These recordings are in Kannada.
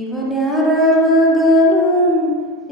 ಇವನ್ಯಾರ ಮಗನು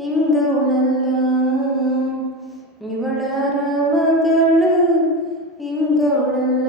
ಇಂಗವನಲ್ಲ, ಇವಳ್ಯಾರ ಮಗಳು ಇಂಗವಳಲ್ಲ.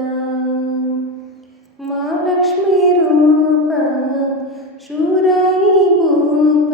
ಮಹಾಲಕ್ಷ್ಮಿ ರೂಪ ಶೂರಾಯಿ ಭೂಪ,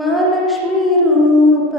ಮಹಾಲಕ್ಷ್ಮಿ ರೂಪ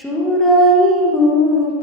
ಶೂರಾಯಿ ಭೂಪ,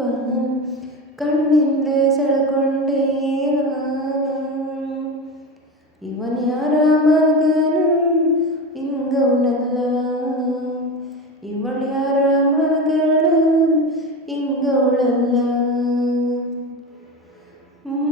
ಕಣ್ಣಿಂದಲೇ ಸೆಳೆಕೊಂಡೇ ಇವನ್ಯಾರ ಮಗನು ಇಂಗವನಲ್ಲ, ಇವಳ್ಯಾರ ಮಗಳು ಇಂಗವಳಲ್ಲ.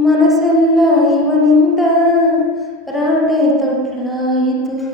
ಮನಸ್ಸೆಲ್ಲ ಇವನಿಂದ ರಾಟೆ ತೊಟ್ಲಾಯಿತು,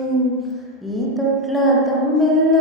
ಈ ತೊಟ್ಲ ತಂಬೆಲ್ಲ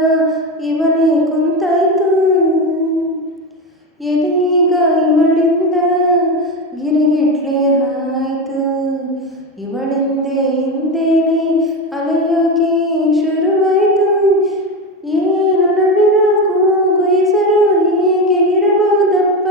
ಇವನೇ ಕುಂತಾಯ್ತು. ಎದೀಗ ಇವಳಿಂದ ಗಿರಿಗಿಟ್ಲೆ ಆಯ್ತು, ಇವಳಿಂದೆ ಹಿಂದೇನೆ ಅಲೆಯೋಕೆ ಶುರುವಾಯ್ತು. ಏನು ನವಿರ ಕೂಗು ಹೆಸರು ಹೀಗೆ ಇರಬಹುದಪ್ಪ,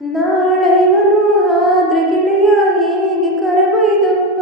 ನಾಳೆ ಇವನು ಆದ್ರೆ ಗೆಳೆಯ ಹೇಗೆ ಕರೆಬೊಯ್ದಪ್ಪ.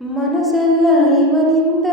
ಮನಸ್ಸೆಲ್ಲ ಇವನಿಂದ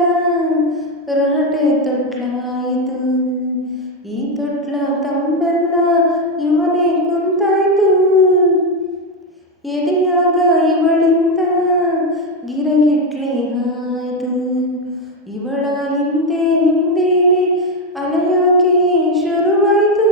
ರಾಟೆ ತೊಟ್ಲಾಯಿತು, ಈ ತೊಟ್ಲ ತಂಬೆಲ್ಲ ಇವನೇ ಕುಂತಾಯ್ತು. ಎದೆಯಾಗ ಇವಳಿಂದ ಗಿರಗಿಟ್ಲೆ ಆಯ್ತು, ಇವಳ ಹಿಂದೆ ಹಿಂದೇನೆ ಅಲೆಯೋಕೆ ಶುರುವಾಯ್ತು.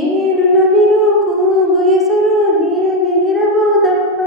ಏನು ನವಿರು ಕೂಗು ಹೆಸರು ಹೇಗೆ ಇರಬಹುದಪ್ಪ,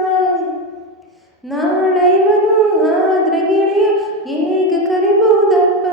ನಾಳೆ ಇವನು ಆದ್ರೆ ಗೆಳೆಯ ಹೇಗೆ ಕರಿಬಹುದಪ್ಪ.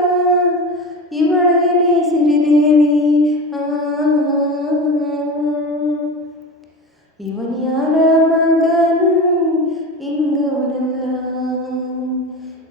ಇವಳೇನೆ ಸಿರಿದೇವಿ ಇವನ್ಯಾರ ಮಗನು ಇಂಗವನಲ್ಲ,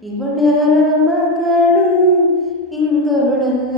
ಇವಳ್ಯಾರ ಮಗಳು ಇಂಗವಳಲ್ಲ.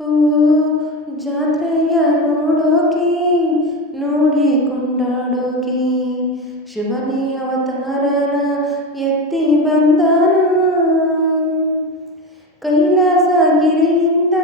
ಓ ಜಾತ್ರೆಯ ನೋಡೋಕೆ ನೋಡಿ ಕೊಂಡಾಡೋಕೆ ಶಿವನೇ ಅವತಾರನ ಎತ್ತಿ ಬಂದಾನ. ಕೈಲಾಸಗಿರಿಯಿಂದ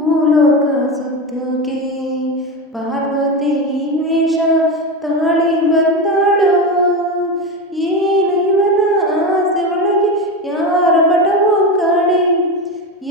ಭೂಲೋಕ ಸುತ್ತೋಕೆ ಪಾರ್ವತಿ ಈ ವೇಷ ತಾಳಿ ಬಂದಾಳೋ. ಏನು ಇವನ ಆಸೆ ಒಳಗೆ ಯಾರ ಪಟವೋ ಕಾಣೆ,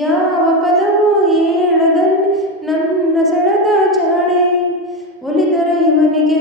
ಯಾವ ಪದವೂ ಹೇಳದಲ್ಲಿ ನನ್ನ ಸೆಳೆದ ಚಾಣೆ. ಒಲಿದರ ಇವನಿಗೆ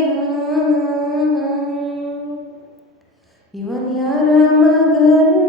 ಇವನ್ಯಾರ ಮಗನು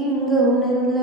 ಇಂಗವನಲ್ಲ,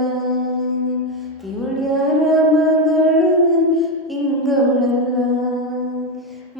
ಇವಳ್ಯಾರ ಮಗಳು ಇಂಗವಳಲ್ಲ.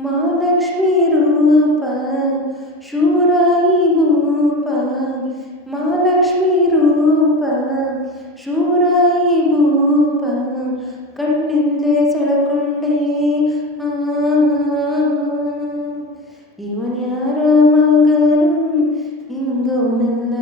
ಮಹಾಲಕ್ಷ್ಮಿ ರೂಪ ಶೂರಾಯಿ ಭೂಪ, ಮಹಾಲಕ್ಷ್ಮಿ ರೂಪ ಶೂರಾಯಿ ಭೂಪ, ಕಣ್ಣಿಂದಲೇ ಸೆಳೆಕೊಂಡೇ ಇವನ್ಯಾರ ಮಗನು ಇಂಗವನಲ್ಲ,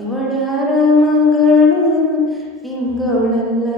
ಇವಳ್ಯಾರ ಮಗಳು ಇಂಗವಳಲ್ಲ.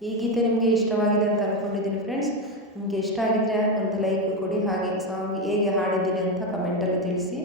ಈ ಗೀತೆ ನಿಮಗೆ ಇಷ್ಟವಾಗಿದೆ ಅಂತ ಅಂದ್ಕೊಂಡಿದ್ದೀನಿ ಫ್ರೆಂಡ್ಸ್. ನಿಮಗೆ ಇಷ್ಟ ಆಗಿದ್ದರೆ ಒಂದು ಲೈಕ್ ಕೊಡಿ, ಹಾಗೆ ಸಾಂಗ್ ಹೇಗೆ ಹಾಡಿದ್ದೀನಿ ಅಂತ ಕಮೆಂಟಲ್ಲಿ ತಿಳಿಸಿ.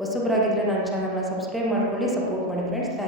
ಹೊಸಬರಾಗಿದ್ದರೆ ನನ್ನ ಚಾನಲ್ನ ಸಬ್ಸ್ಕ್ರೈಬ್ ಮಾಡ್ಕೊಳ್ಳಿ, ಸಪೋರ್ಟ್ ಮಾಡಿ ಫ್ರೆಂಡ್ಸ್. Thank you.